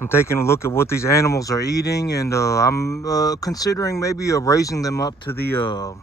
I'm taking a look at what these animals are eating, and I'm considering maybe raising them up to the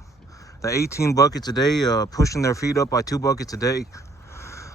18 buckets a day, pushing their feed up by 2 buckets a day.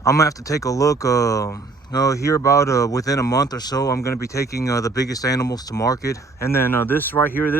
I'm gonna have to take a look here about within a month or so. I'm gonna be taking the biggest animals to market, and then this right here,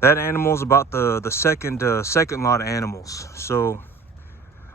that animal's about the second lot of animals. So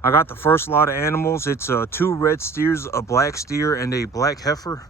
I got the first lot of animals. It's 2 red steers, a black steer, and a black heifer.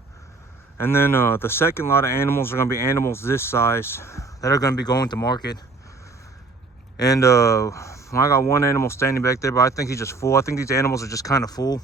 And then the second lot of animals are gonna be animals this size that are gonna be going to market. And I got one animal standing back there, but I think he's just full. I think these animals are just kind of full.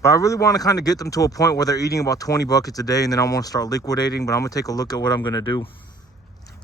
But I really want to kind of get them to a point where they're eating about 20 buckets a day, and then I want to start liquidating. But I'm gonna take a look at what I'm gonna do.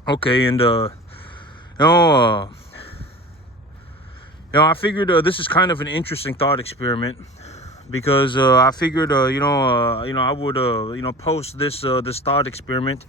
Okay, and I figured this is kind of an interesting thought experiment, because I figured I would post this this thought experiment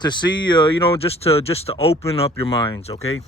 to see just to open up your minds, okay?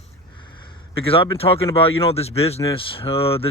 Because I've been talking about this business, I'd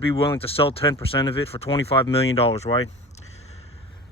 be willing to sell 10% of it for $25 million, right?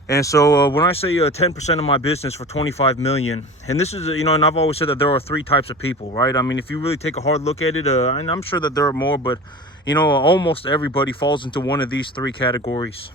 And so when I say 10% of my business for $25 million, and this is and I've always said that there are 3 types of people, right? I mean, if you really take a hard look at it, and I'm sure that there are more, but almost everybody falls into one of these 3 categories.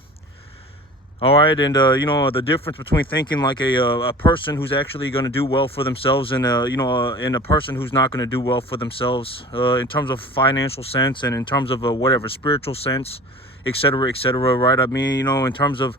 All right, and the difference between thinking like a person who's actually going to do well for themselves, and and a person who's not going to do well for themselves, in terms of financial sense, and in terms of whatever spiritual sense, etc., right? I mean, in terms of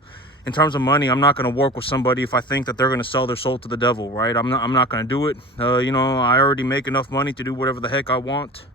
money, I'm not going to work with somebody if I think that they're going to sell their soul to the devil, right? I'm not going to do it. I already make enough money to do whatever the heck I want.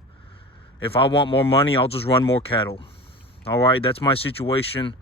If I want more money, I'll just run more cattle. All right, that's my situation.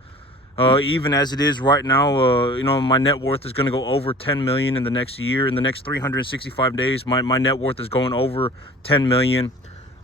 Even as it is right now, my net worth is going to go over 10 million in the next year. In the next 365 days, my net worth is going over 10 million.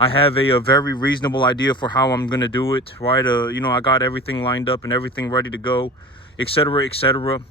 I have a very reasonable idea for how I'm going to do it, right? I got everything lined up and everything ready to go, etc., etc.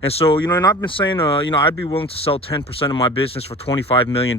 And so, and I've been saying, I'd be willing to sell 10% of my business for $25 million,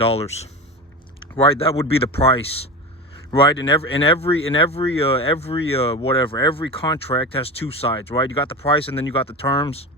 right? That would be the price. Right, and every contract has 2 sides, right? You got the price and then you got the terms,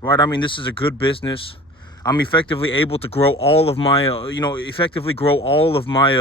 right? I mean, this is a good business. I'm effectively able to grow all of my,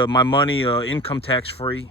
my money income tax free,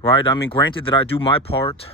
right? I mean, granted that I do my part,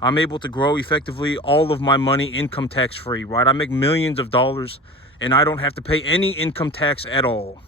I'm able to grow effectively all of my money income tax free, right? I make millions of dollars and I don't have to pay any income tax at all.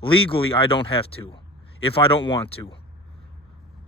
Legally, I don't have to, if I don't want to.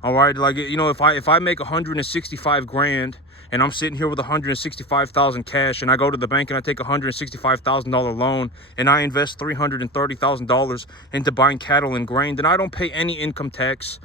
All right, like, if I make 165 grand and I'm sitting here with 165,000 cash, and I go to the bank and I take $165,000 loan and I invest $330,000 into buying cattle and grain, then I don't pay any income tax.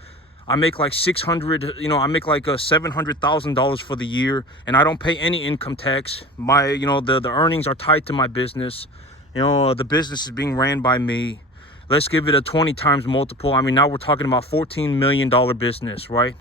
I make like $700,000 for the year, and I don't pay any income tax. My, the earnings are tied to my business. The business is being ran by me. Let's give it a 20 times multiple. I mean, now we're talking about $14 million business, right?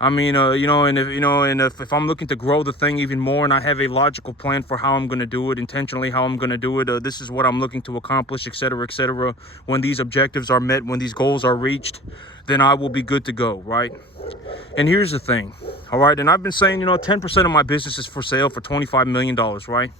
I mean, if I'm looking to grow the thing even more, and I have a logical plan for how I'm going to do it, intentionally how I'm going to do it, this is what I'm looking to accomplish, etc., etc. When these objectives are met, when these goals are reached, then I will be good to go, right? And here's the thing, all right? And I've been saying, 10% of my business is for sale for $25 million, right?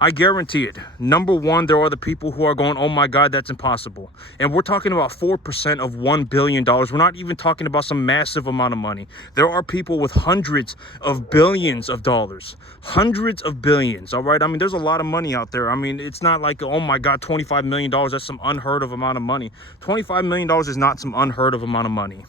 I guarantee it. Number one, there are the people who are going, oh my God, that's impossible. And we're talking about 4% of $1 billion. We're not even talking about some massive amount of money. There are people with hundreds of billions of dollars, hundreds of billions. All right. I mean, there's a lot of money out there. I mean, it's not like, oh my God, $25 million. That's some unheard of amount of money. $25 million is not some unheard of amount of money.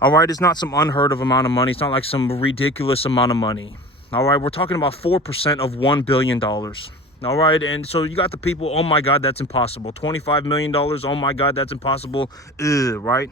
All right. It's not some unheard of amount of money. It's not like some ridiculous amount of money. All right, we're talking about 4% of $1 billion. All right, and so you got the people, oh my God, that's impossible. $25 million, oh my God, that's impossible. Right?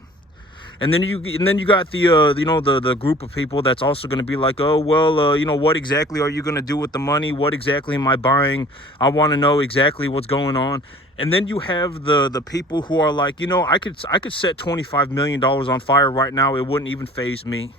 And then you got the the group of people that's also going to be like, oh well, what exactly are you going to do with the money? What exactly am I buying? I want to know exactly what's going on. And then you have the people who are like, I could set $25 million on fire right now. It wouldn't even faze me.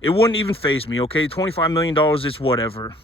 It wouldn't even faze me, okay? $25 million is whatever.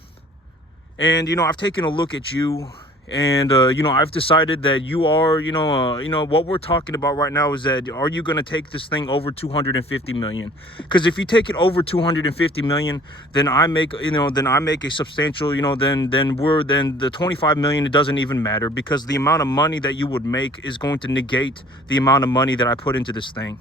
And, I've taken a look at you, And I've decided that you are, what we're talking about right now is that, are you going to take this thing over 250 million? Because if you take it over 250 million, then I make a substantial, then the 25 million, it doesn't even matter, because the amount of money that you would make is going to negate the amount of money that I put into this thing.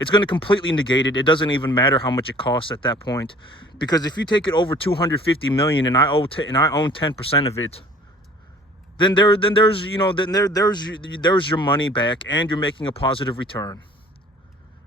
It's going to completely negate it. It doesn't even matter how much it costs at that point, because if you take it over 250 million and I own 10% of it, then there's your money back, and you're making a positive return,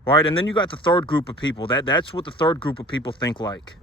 right? And then you got the third group of people. That's what the third group of people think like.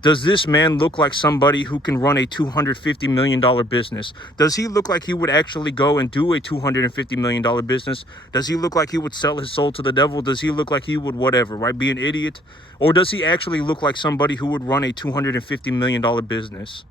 Does this man look like somebody who can run a $250 million business? Does he look like he would actually go and do a $250 million business? Does he look like he would sell his soul to the devil? Does he look like he would whatever, right? Be an idiot? Or does he actually look like somebody who would run a $250 million business?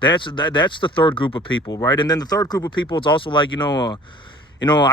That's the third group of people, right? And then the third group of people, it's also like, I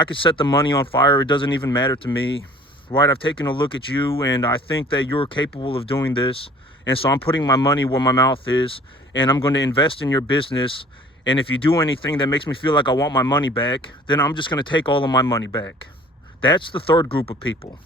could set the money on fire. It doesn't even matter to me, right? I've taken a look at you, and I think that you're capable of doing this. And so I'm putting my money where my mouth is, and I'm going to invest in your business. And if you do anything that makes me feel like I want my money back, then I'm just going to take all of my money back. That's the third group of people.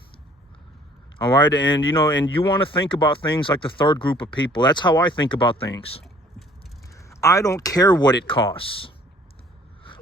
All right. And, and you want to think about things like the third group of people. That's how I think about things. I don't care what it costs.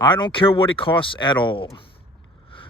I don't care what it costs at all.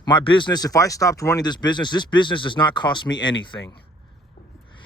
My business, if I stopped running this business does not cost me anything.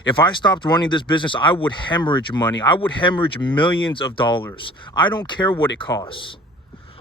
If I stopped running this business, I would hemorrhage money. I would hemorrhage millions of dollars. I don't care what it costs.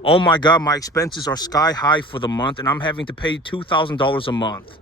Oh my God, my expenses are sky high for the month, and I'm having to pay $2,000 a month.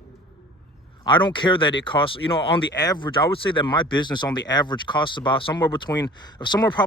I don't care that it costs, on the average, I would say that my business on the average costs about somewhere probably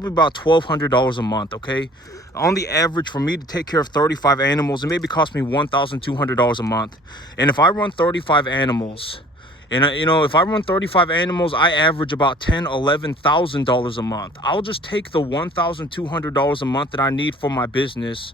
about $1,200 a month, okay? On the average, for me to take care of 35 animals, it maybe cost me $1,200 a month. And if I run 35 animals, and if I run 35 animals, I average about $11,000 a month. I'll just take the $1,200 a month that I need for my business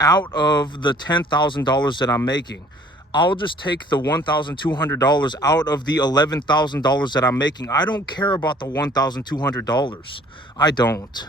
out of the $10,000 that I'm making. I'll just take the $1,200 out of the $11,000 that I'm making. I don't care about the $1,200. I don't.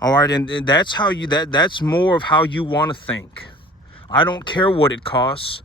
All right, and that's more of how you want to think. I don't care what it costs.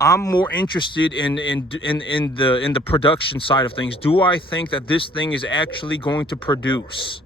I'm more interested in the production side of things. Do I think that this thing is actually going to produce?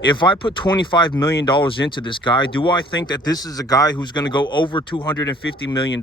If I put $25 million into this guy, do I think that this is a guy who's going to go over $250 million?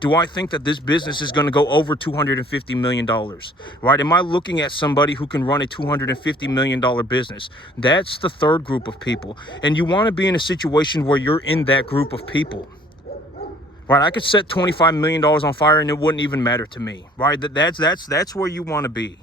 Do I think that this business is going to go over $250 million? Right? Am I looking at somebody who can run a $250 million business? That's the third group of people. And you want to be in a situation where you're in that group of people. Right? I could set $25 million on fire and it wouldn't even matter to me. Right? That's where you want to be.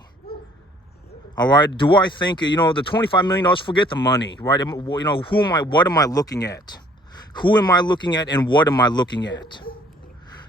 All right. Do I think, the $25 million, forget the money, right? What am I looking at? Who am I looking at, and what am I looking at?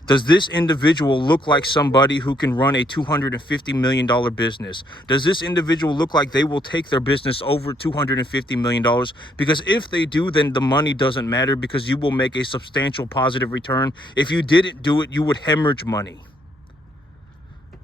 Does this individual look like somebody who can run a $250 million business? Does this individual look like they will take their business over $250 million? Because if they do, then the money doesn't matter, because you will make a substantial positive return. If you didn't do it, you would hemorrhage money.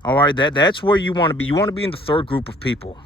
All right, that's where you want to be. You want to be in the third group of people.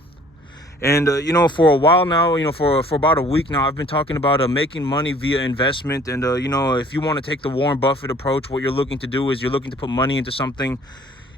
And, for a while now, for about a week now, I've been talking about making money via investment. And, if you want to take the Warren Buffett approach, what you're looking to do is you're looking to put money into something,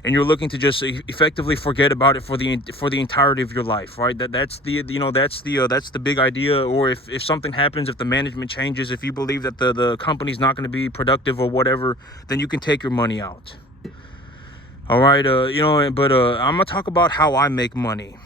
and you're looking to just effectively forget about it for the entirety of your life, right? That's the big idea. Or if something happens, if the management changes, if you believe that the company's not going to be productive or whatever, then you can take your money out. All right, I'm gonna talk about how I make money,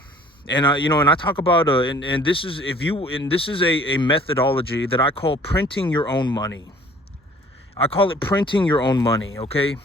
and and I talk about and this is a methodology that I call printing your own money. I call it printing your own money. Okay,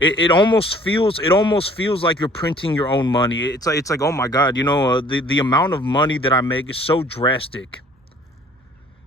it almost feels like you're printing your own money. It's like oh my God, the amount of money that I make is so drastic.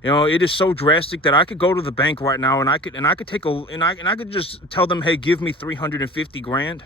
It is so drastic that I could go to the bank right now and I could just tell them, hey, give me 350 grand.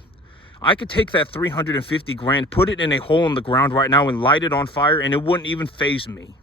I could take that 350 grand, put it in a hole in the ground right now and light it on fire, and it wouldn't even faze me.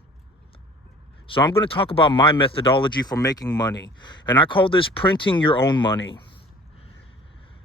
So I'm going to talk about my methodology for making money, and I call this printing your own money.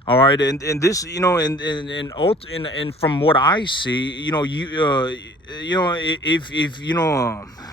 All right, and this, and from what I see, if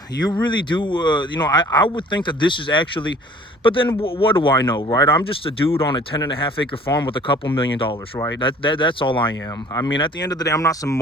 you really do, I would think that this is actually, but then what do I know, right? I'm just a dude on a 10.5 acre farm with a couple $1,000,000, right? That's all I am. I mean, at the end of the day, I'm not some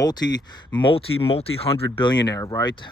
multi-hundred billionaire, right?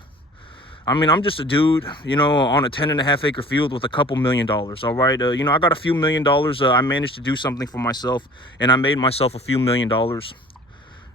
I mean, I'm just a dude, on a 10.5 acre field with a couple $1,000,000. All right. I got a few $1,000,000. I managed to do something for myself, and I made myself a few $1,000,000.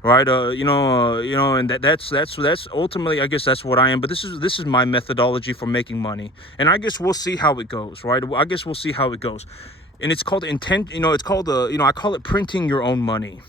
Right. And that's ultimately, I guess that's what I am. But this is my methodology for making money. And I guess we'll see how it goes. Right. I guess we'll see how it goes. And it's called intent. It's called, I call it printing your own money.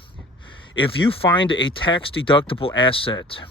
If you find a tax deductible asset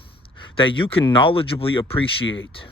that you can knowledgeably appreciate,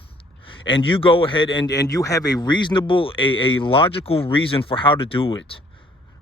and you go ahead and you have a reasonable, a logical reason for how to do it,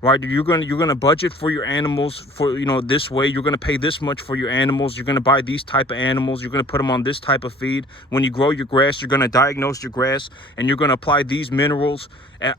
right? You're gonna budget for your animals for, this way. You're gonna pay this much for your animals. You're gonna buy these type of animals. You're gonna put them on this type of feed. When you grow your grass, you're gonna diagnose your grass, and you're gonna apply these minerals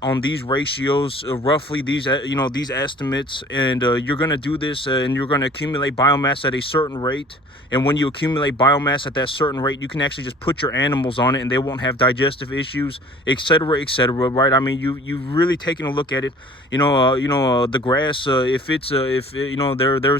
on these ratios, roughly these these estimates, and you're gonna do this, and you're gonna accumulate biomass at a certain rate. And when you accumulate biomass at that certain rate, you can actually just put your animals on it, and they won't have digestive issues, etc., etc. Right? I mean, you really taking a look at it. The grass. If there's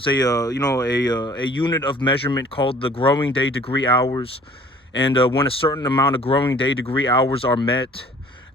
a unit of measurement called the growing day degree hours, and when a certain amount of growing day degree hours are met,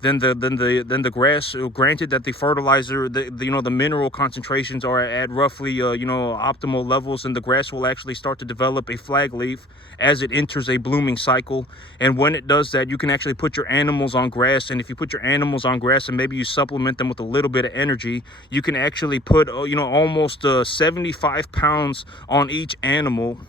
then the grass, granted that the fertilizer, the mineral concentrations are at roughly optimal levels, and the grass will actually start to develop a flag leaf as it enters a blooming cycle. And when it does that, you can actually put your animals on grass. And if you put your animals on grass and maybe you supplement them with a little bit of energy, you can actually put almost 75 pounds on each animal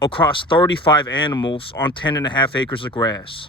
across 35 animals on 10.5 acres of grass.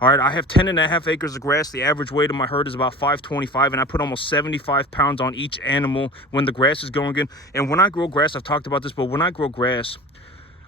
All right, I have 10.5 acres of grass. The average weight of my herd is about 525, and I put almost 75 pounds on each animal when the grass is going in. And when I grow grass, I've talked about this, but when I grow grass,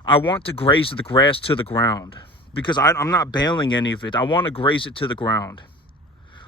I want to graze the grass to the ground, because I'm not baling any of it. I want to graze it to the ground.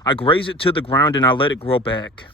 I graze it to the ground and I let it grow back.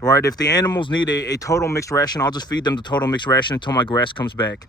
Right? If the animals need a total mixed ration, I'll just feed them the total mixed ration until my grass comes back.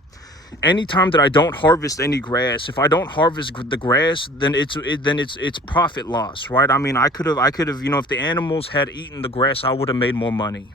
Anytime that I don't harvest any grass, if I don't harvest the grass, then it's profit loss, right? I mean, I could have, if the animals had eaten the grass, I would have made more money.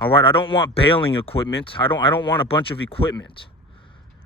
All right, I don't want baling equipment. I don't want a bunch of equipment.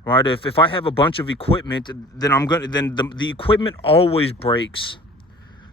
Right? If I have a bunch of equipment, then the equipment always breaks.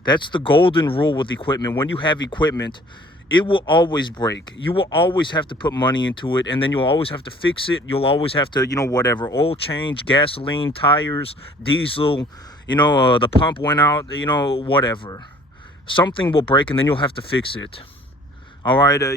That's the golden rule with equipment. When you have equipment, it will always break. You will always have to put money into it, and then you'll always have to fix it. You'll always have to, whatever, oil change, gasoline, tires, diesel, the pump went out, whatever. Something will break, and then you'll have to fix it. All right, I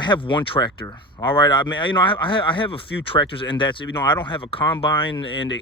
have one tractor. All right, I mean, I have a few tractors, and that's, I don't have a combine and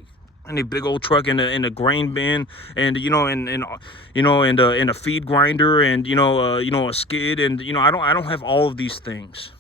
a big old truck and a grain bin, and and a feed grinder, and a skid, and I don't have all of these things.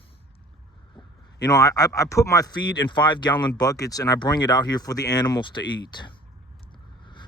I put my feed in 5-gallon buckets, and I bring it out here for the animals to eat.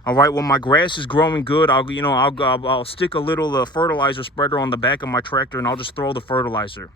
All right, when my grass is growing good, I'll stick a little fertilizer spreader on the back of my tractor, and I'll just throw the fertilizer.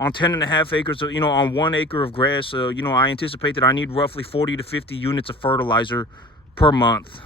On 10.5 acres, on 1 acre of grass, I anticipate that I need roughly 40 to 50 units of fertilizer per month,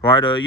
right? And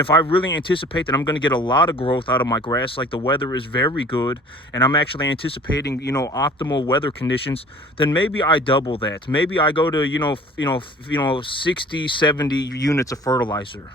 if I really anticipate that I'm going to get a lot of growth out of my grass, like the weather is very good, and I'm actually anticipating, optimal weather conditions, then maybe I double that. Maybe I go to, 60, 70 units of fertilizer.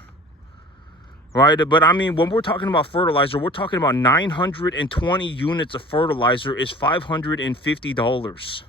Right, but I mean, when we're talking about fertilizer, we're talking about 920 units of fertilizer is $550.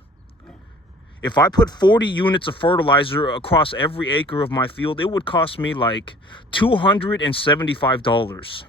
If I put 40 units of fertilizer across every acre of my field, it would cost me like $275.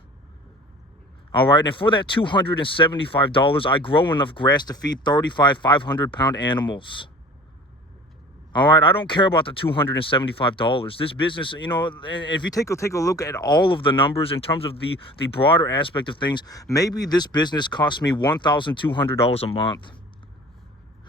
All right, and for that $275, I grow enough grass to feed 35 500-pound animals. All right, I don't care about the $275. This business, if you take a look at all of the numbers in terms of the broader aspect of things, maybe this business costs me $1,200 a month.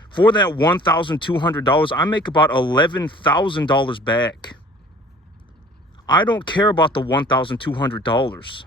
For that $1,200, I make about $11,000 back. I don't care about the $1,200.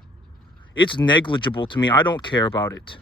It's negligible to me. I don't care about it.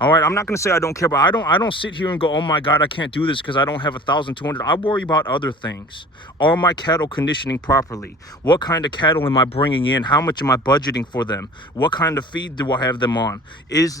All right, I'm not gonna say I don't care, but I don't sit here and go, oh my God, I can't do this because I don't have 1,200. I worry about other things. Are my cattle conditioning properly? What kind of cattle am I bringing in? How much am I budgeting for them? What kind of feed do I have them on? Is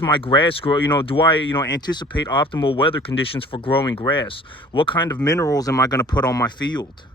my grass grow? Do I anticipate optimal weather conditions for growing grass? What kind of minerals am I gonna put on my field?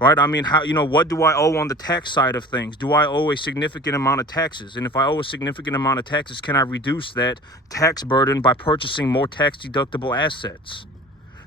Right? I mean, what do I owe on the tax side of things? Do I owe a significant amount of taxes? And if I owe a significant amount of taxes, can I reduce that tax burden by purchasing more tax deductible assets?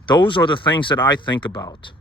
Those are the things that I think about.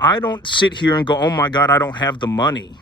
I don't sit here and go, oh my God, I don't have the money.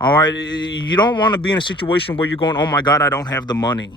All right. You don't want to be in a situation where you're going, oh my God, I don't have the money.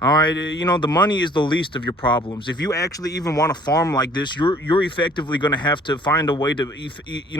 All right, the money is the least of your problems. If you actually even want to farm like this, you're effectively going to have to find a way to,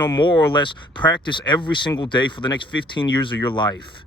more or less practice every single day for the next 15 years of your life.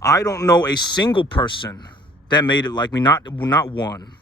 I don't know a single person that made it like me, not one.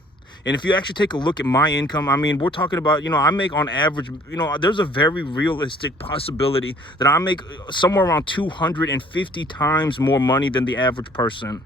And if you actually take a look at my income, I mean, we're talking about, I make on average, there's a very realistic possibility that I make somewhere around 250 times more money than the average person.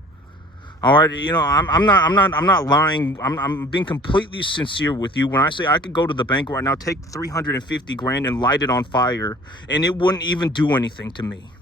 All right, I'm not lying. I'm being completely sincere with you when I say I could go to the bank right now, take 350 grand and light it on fire, and it wouldn't even do anything to me.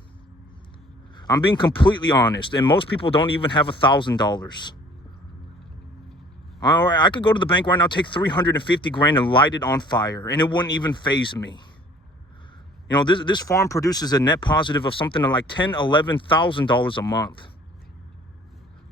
I'm being completely honest, and most people don't even have $1,000. All right, I could go to the bank right now, take 350 grand and light it on fire, and it wouldn't even faze me. This farm produces a net positive of something like $10,000-$11,000 a month.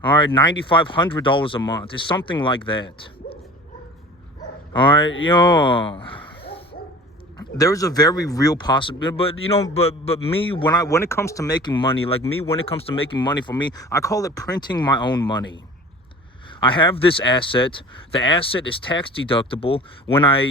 All right, $9,500 a month is something like that. All right, there's a very real possibility, but me, when it comes to making money, when it comes to making money for me, I call it printing my own money. I have this asset. The asset is tax deductible. When I,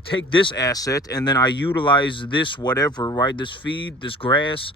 take this asset and then I utilize this whatever, right? This feed, this grass,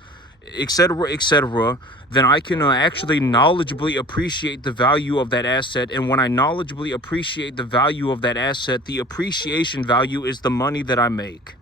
etc., then I can actually knowledgeably appreciate the value of that asset. And when I knowledgeably appreciate the value of that asset, the appreciation value is the money that I make.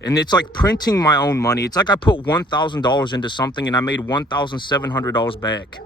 And it's like printing my own money. It's like I put $1,000 into something and I made $1,700 back.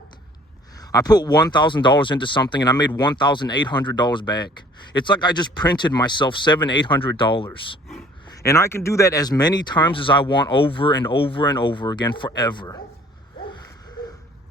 I put $1,000 into something and I made $1,800 back. It's like I just printed myself $700-800. And I can do that as many times as I want, over and over and over again, forever.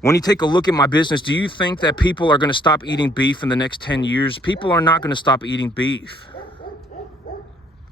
When you take a look at my business, do you think that people are going to stop eating beef in the next 10 years? People are not going to stop eating beef.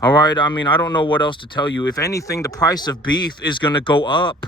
All right, I mean, I don't know what else to tell you. If anything, the price of beef is going to go up.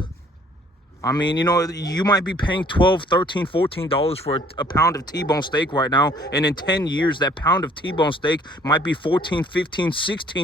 I mean, you might be paying $12, $13, $14 for a pound of T-bone steak right now. And in 10 years, that pound of T-bone steak might be $14, $15,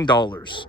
$16.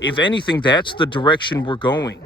If anything, that's the direction we're going.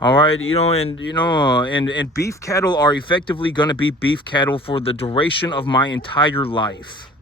All right, and beef cattle are effectively going to be beef cattle for the duration of my entire life.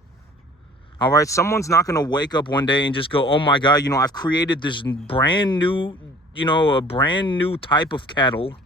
All right, someone's not going to wake up one day and just go, oh my God, I've created this brand new, a brand new type of cattle,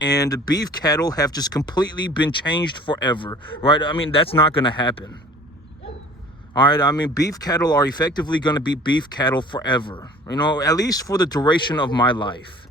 and beef cattle have just completely been changed forever, right? I mean, that's not going to happen. All right, I mean, beef cattle are effectively going to be beef cattle forever, at least for the duration of my life.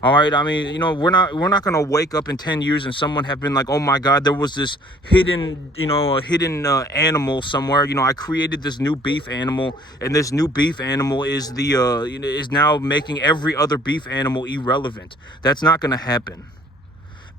All right, I mean, we're not going to wake up in 10 years and someone have been like, oh my God, there was this hidden, animal somewhere. I created this new beef animal, and this new beef animal is is now making every other beef animal irrelevant. That's not going to happen.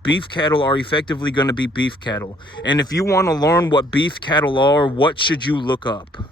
Beef cattle are effectively going to be beef cattle. And if you want to learn what beef cattle are, what should you look up?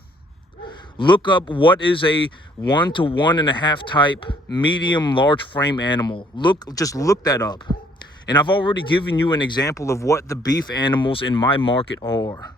Look up what is a 1 to 1.5 type medium large frame animal. Just look that up. And I've already given you an example of what the beef animals in my market are.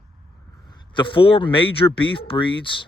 The 4 major beef breeds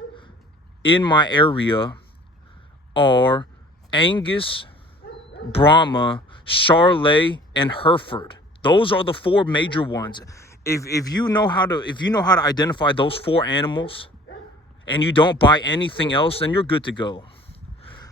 in my area are Angus, Brahma, Charolais, and Hereford. Those are the 4 major ones. If you know how to identify those 4 animals, and you don't buy anything else, then you're good to go.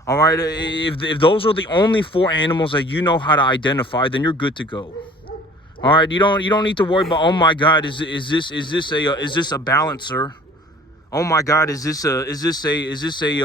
All right, if those are the only 4 animals that you know how to identify, then you're good to go. All right, you don't need to worry about, oh my God, is this a balancer? Oh my God, is this a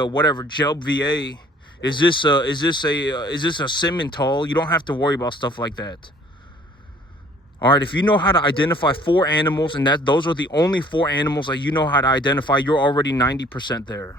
whatever Jelb VA? Is this a Simmental? You don't have to worry about stuff like that. All right, if you know how to identify 4 animals, and that those are the only 4 animals that you know how to identify, you're already 90% there.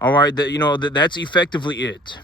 All right, that's effectively it.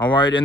All right, but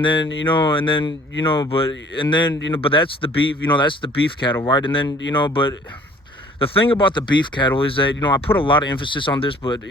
that's the beef, that's the beef cattle, right? And then, but the thing about the beef cattle is that, I put a lot of emphasis on this, but,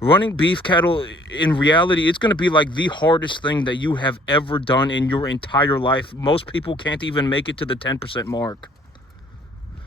running beef cattle, in reality, it's going to be like the hardest thing that you have ever done in your entire life. Most people can't even make it to the 10% mark.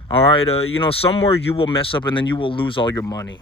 All right, somewhere you will mess up and then you will lose all your money.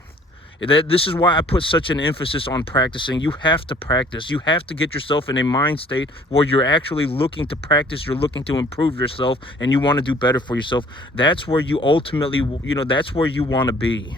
This is why I put such an emphasis on practicing. You have to practice. You have to get yourself in a mind state where you're actually looking to practice. You're looking to improve yourself and you want to do better for yourself. That's where you ultimately, that's where you want to be.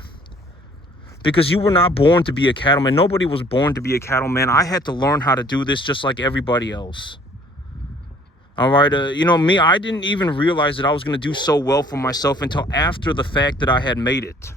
Because you were not born to be a cattleman. Nobody was born to be a cattleman. I had to learn how to do this just like everybody else. All right, me, I didn't even realize that I was going to do so well for myself until after the fact that I had made it.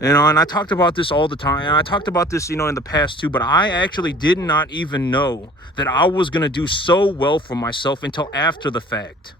And I talked about this all the time. And I talked about this, in the past too. But I actually did not even know that I was going to do so well for myself until after the fact.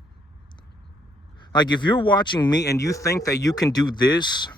Like, if you're watching me and you think that you can do this,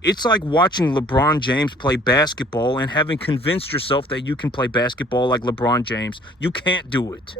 it's like watching LeBron James play basketball and having convinced yourself that you can play basketball like LeBron James. You can't do it.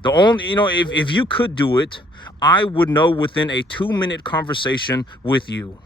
The only, if you could do it, I would know within a 2-minute conversation with you.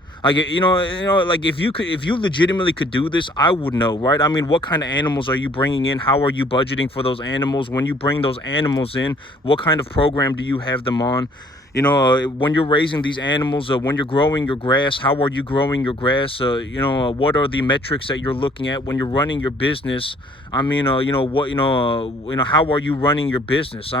Like, like if you legitimately could do this, I would know, right? I mean, what kind of animals are you bringing in? How are you budgeting for those animals? When you bring those animals in, what kind of program do you have them on? When you're raising these animals, when you're growing your grass, how are you growing your grass? What are the metrics that you're looking at when you're running your business? I mean, how are you running your business? I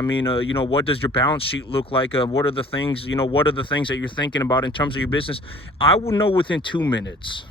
mean, what does your balance sheet look like? What are the things, that you're thinking about in terms of your business? I would know within 2 minutes.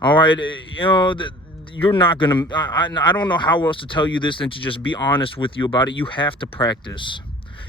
All right, you're not gonna, I don't know how else to tell you this than to just be honest with you about it. You have to practice.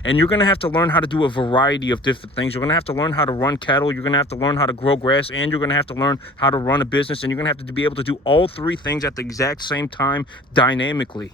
And you're going to have to learn how to do a variety of different things. You're going to have to learn how to run cattle. You're going to have to learn how to grow grass. And you're going to have to learn how to run a business. And you're going to have to be able to do all 3 things at the exact same time dynamically.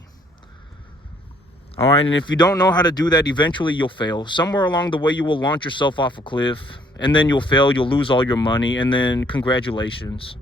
All right. And if you don't know how to do that, eventually you'll fail. Somewhere along the way, you will launch yourself off a cliff. And then you'll fail. You'll lose all your money. And then congratulations.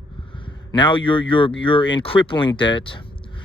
Now you're in crippling debt.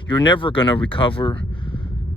You're never going to recover.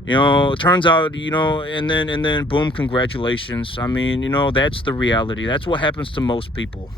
It turns out, and then boom, congratulations. I mean, that's the reality. That's what happens to most people.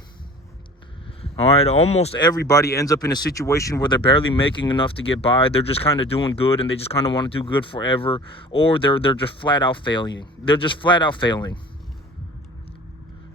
All right, almost everybody ends up in a situation where they're barely making enough to get by. They're just kind of doing good and they just kind of want to do good forever, or they're just flat out failing. They're just flat out failing.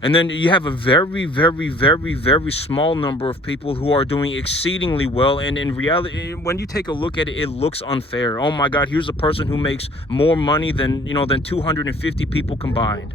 And then you have a very, very, very, very small number of people who are doing exceedingly well. And in reality, when you take a look at it, it looks unfair. Oh my God, here's a person who makes more money than 250 people combined.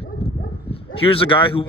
Here's a guy who,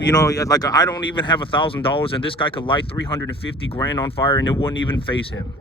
like, I don't even have $1,000 and this guy could light 350 grand on fire and it wouldn't even faze him.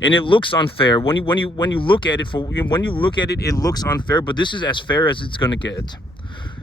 And it looks unfair. When you look at it, it looks unfair, but this is as fair as it's going to get.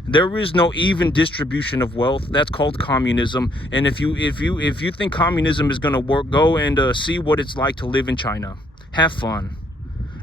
There is no even distribution of wealth. That's called communism. And if you think communism is going to work, go and see what it's like to live in China. Have fun.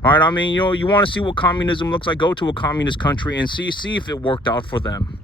All right. I mean, you want to see what communism looks like, go to a communist country and see if it worked out for them.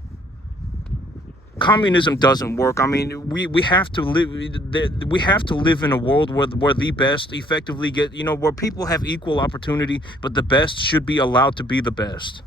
Communism doesn't work. I mean, we have to live in a world where the best effectively get, where people have equal opportunity, but the best should be allowed to be the best.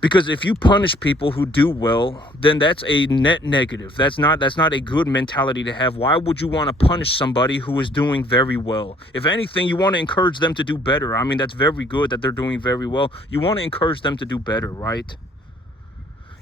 Because if you punish people who do well, then that's a net negative. That's not a good mentality to have. Why would you want to punish somebody who is doing very well? If anything, you want to encourage them to do better. I mean, that's very good that they're doing very well. You want to encourage them to do better, right?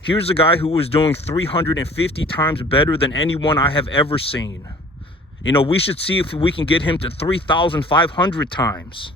Here's a guy who was doing 350 times better than anyone I have ever seen. We should see if we can get him to 3,500 times.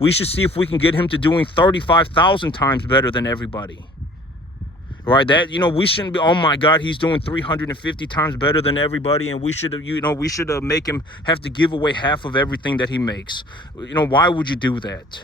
We should see if we can get him to doing 35,000 times better than everybody. Right? That, we shouldn't be, oh my God, he's doing 350 times better than everybody. And we should, make him have to give away half of everything that he makes. Why would you do that?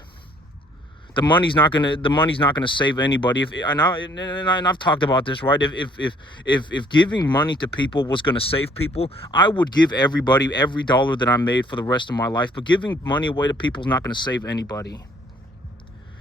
The money's not gonna save anybody. And I've talked about this, right? If giving money to people was gonna save people, I would give everybody every dollar that I made for the rest of my life. But giving money away to people is not gonna save anybody.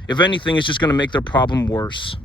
If anything, it's just gonna make their problem worse.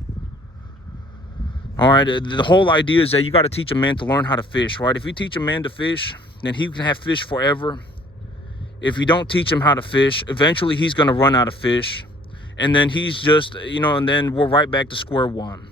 All right, the whole idea is that you got to teach a man to learn how to fish, right? If you teach a man to fish, then he can have fish forever. If you don't teach him how to fish, eventually he's going to run out of fish. And then he's just, and then we're right back to square one.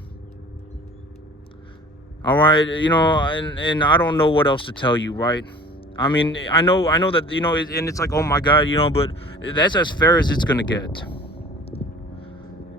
All right, and I don't know what else to tell you, right? I mean, I know that, and it's like, oh my God, but that's as fair as it's going to get.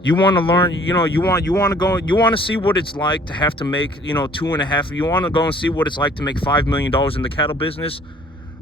You want to learn, you want to go, you want to see what it's like to have to make, $2.5. You want to go and see what it's like to make $5 million in the cattle business,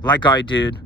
like I did.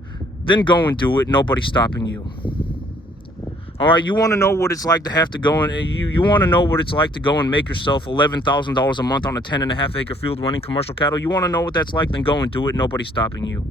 Then go and do it. Nobody's stopping you. All right. You want to know what it's like to have to go and you want to know what it's like to go and make yourself $11,000 a month on a 10.5 acre field running commercial cattle. You want to know what that's like? Then go and do it. Nobody's stopping you.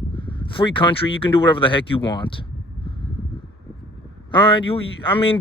Free country. You can do whatever the heck you want. All right,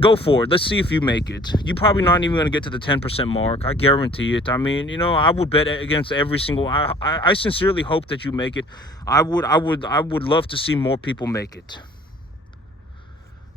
go for it. Let's see if you make it. You're probably not even going to get to the 10% mark. I guarantee it. I would bet against every single. I sincerely hope that you make it. I would love to see more people make it.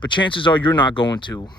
But chances are you're not going to.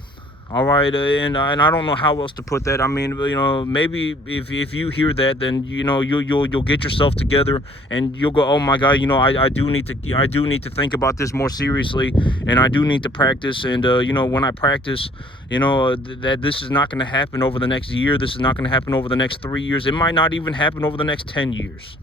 All right, and I don't know how else to put that. Maybe if you hear that, then you'll get yourself together and you'll go, oh my God, I do need to think about this more seriously, and I do need to practice. And when I practice, that this is not going to happen over the next year. This is not going to happen over the next 3 years. It might not even happen over the next 10 years.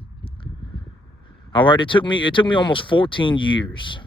All right, it took me almost 14 years.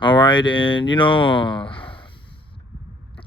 All right, and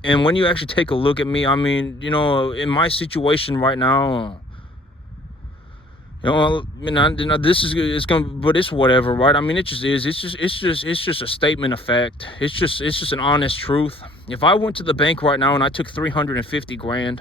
and when you actually take a look at me, in my situation right now, this is gonna, but it's whatever, right? It just is. It's just a statement of fact. It's just an honest truth. If I went to the bank right now and I took $350,000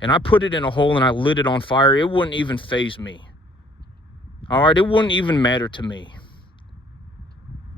and I put it in a hole and I lit it on fire, it wouldn't even faze me. All right, it wouldn't even matter to me.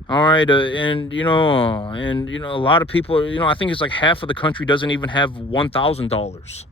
All right, and a lot of people, I think it's like half of the country doesn't even have $1,000.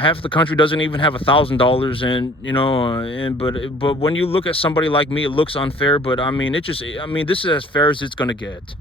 Half of the country doesn't even have $1,000, but when you look at somebody like me, it looks unfair. But this is as fair as it's gonna get.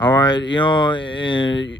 All right, I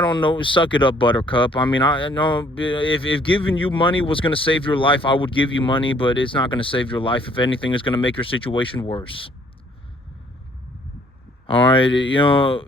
don't know. Suck it up, Buttercup. I know if giving you money was going to save your life, I would give you money, but it's not going to save your life. If anything, it's going to make your situation worse. All right, I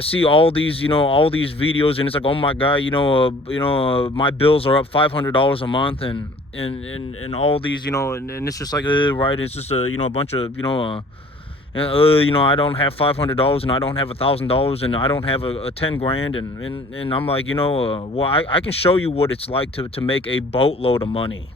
see all these videos, and it's like, oh my God, my bills are up $500 a month, and all these, and it's just like, right, it's just a bunch of, I don't have $500 and I don't have $1,000 and I don't have a 10 grand. And I'm like, I can show you what it's like to make a boatload of money.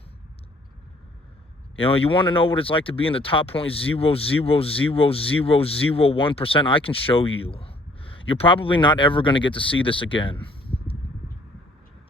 You want to know what it's like to be in the top 0.0000001%? I can show you. You're probably not ever going to get to see this again.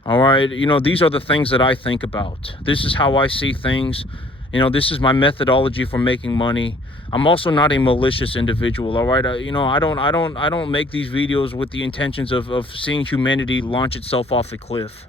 All right. These are the things that I think about. This is how I see things. This is my methodology for making money. I'm also not a malicious individual. All right. I don't make these videos with the intentions of seeing humanity launch itself off a cliff.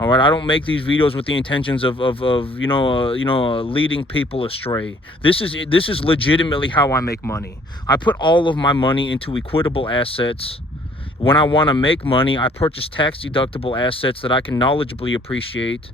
All right. I don't make these videos with the intentions of leading people astray. This is legitimately how I make money. I put all of my money into equitable assets. When I want to make money, I purchase tax deductible assets that I can knowledgeably appreciate.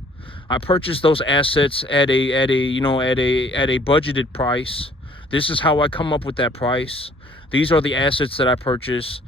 I purchase those assets at a budgeted price. This is how I come up with that price. These are the assets that I purchase.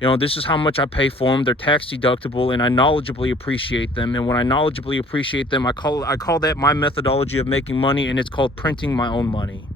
This is how much I pay for them. They're tax deductible, and I knowledgeably appreciate them. And when I knowledgeably appreciate them, I call that my methodology of making money, and it's called printing my own money.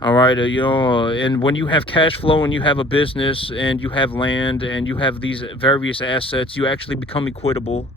All right, and when you have cash flow and you have a business and you have land and you have these various assets, you actually become equitable.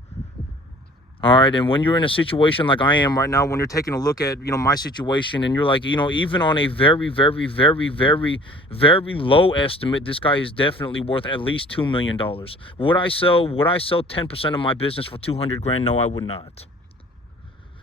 All right, and when you're in a situation like I am right now, when you're taking a look at, my situation, and you're like, even on a very, very, very, very, very low estimate, this guy is definitely worth at least $2 million. Would I sell 10% of my business for $200,000? No, I would not.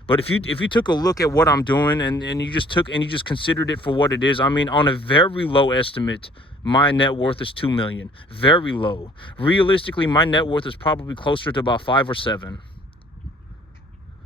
But if you took a look at what I'm doing and you just considered it for what it is, I mean, on a very low estimate, my net worth is 2 million. Very low. Realistically, my net worth is probably closer to about 5 or 7.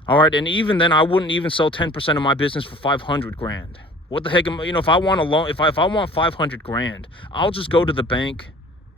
All right, and even then, I wouldn't even sell 10% of my business for 500 grand. What the heck am I, if I want a loan, if I want 500 grand, I'll just go to the bank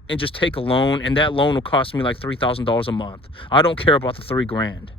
and just take a loan, and that loan will cost me like $3,000 a month. I don't care about the 3 grand.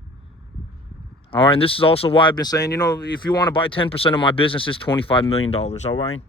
All right, and this is also why I've been saying, if you want to buy 10% of my business, it's $25 million, all right?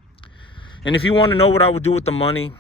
And if you want to know what I would do with the money,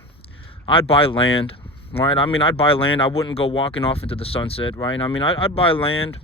I'd buy land, right? I mean, I'd buy land. I wouldn't go walking off into the sunset, right? I mean, I'd buy land.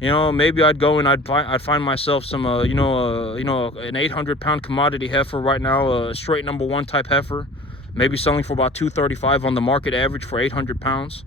Maybe I'd go and I'd find myself some, an 800-pound commodity heifer right now, a straight number 1 type heifer, maybe selling for about $235 on the market average for 800 pounds.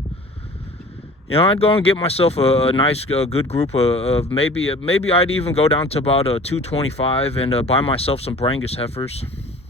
I'd go and get myself a nice, good group of maybe I'd even go down to about 225 and buy myself some Brangus heifers,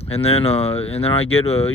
and then I get I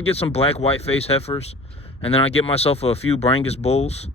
get some black white face heifers, and then I get myself a few Brangus bulls.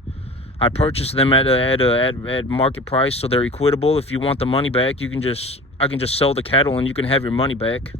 I purchase them at market price, so they're equitable. If you want the money back, I can just sell the cattle and you can have your money back.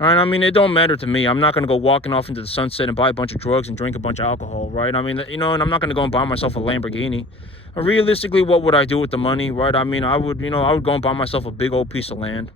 All right, I mean, it don't matter to me. I'm not going to go walking off into the sunset and buy a bunch of drugs and drink a bunch of alcohol, right? I mean, and I'm not going to go and buy myself a Lamborghini. Realistically, what would I do with the money, right? I mean, I would go and buy myself a big old piece of land.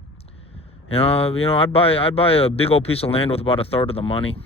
I'd buy a big old piece of land with about 1/3 of the money.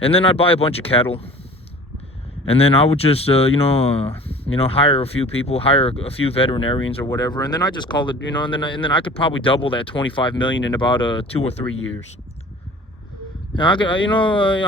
And then I'd buy a bunch of cattle. And then I would just, hire a few people, hire a few veterinarians or whatever, and then I just call it, and then I could probably double that 25 million in about 2 or 3 years. And I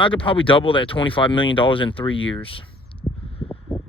could probably double that $25 million in 3 years.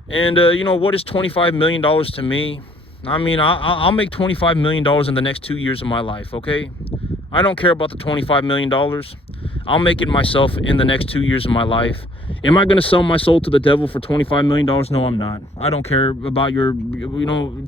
And what is $25 million to me? I mean, I'll make $25 million in the next 2 years of my life. Okay, I don't care about the $25 million. I'll make it myself in the next 2 years of my life. Am I going to sell my soul to the devil for $25 million? No, I'm not. I don't care about your,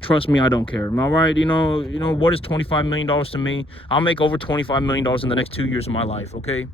trust me, I don't care. All right, what is $25 million to me? I'll make over $25 million in the next 2 years of my life, okay?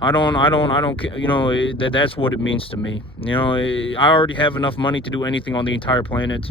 I don't care, that's what it means to me. I already have enough money to do anything on the entire planet.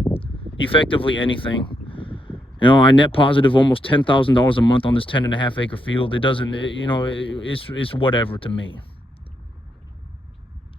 Effectively anything. I net positive almost $10,000 a month on this 10.5 acre field. It doesn't, it's whatever to me.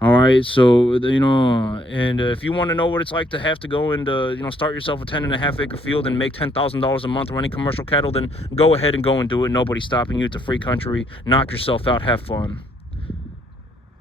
All right, so, and if you want to know what it's like to have to go and, start yourself a 10.5 acre field and make $10,000 a month running commercial cattle, then go ahead and go and do it. Nobody's stopping you. It's a free country. Knock yourself out. Have fun.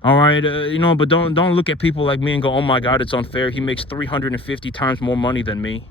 All right, but don't look at people like me and go, oh my God, it's unfair. He makes 350 times more money than me.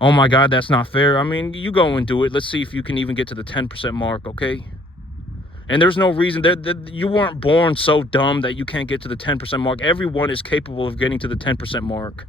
Oh my God, that's not fair. I mean, you go and do it. Let's see if you can even get to the 10% mark, okay? And there's no reason that you weren't born so dumb that you can't get to the 10% mark. Everyone is capable of getting to the 10% mark.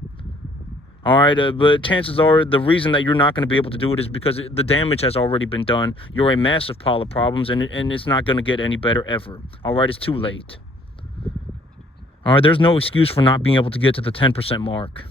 All right, but chances are the reason that you're not going to be able to do it is because the damage has already been done. You're a massive pile of problems, and it's not going to get any better ever. All right, it's too late. All right, there's no excuse for not being able to get to the 10% mark.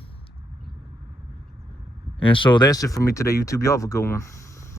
And so that's it for me today, YouTube. Y'all have a good one.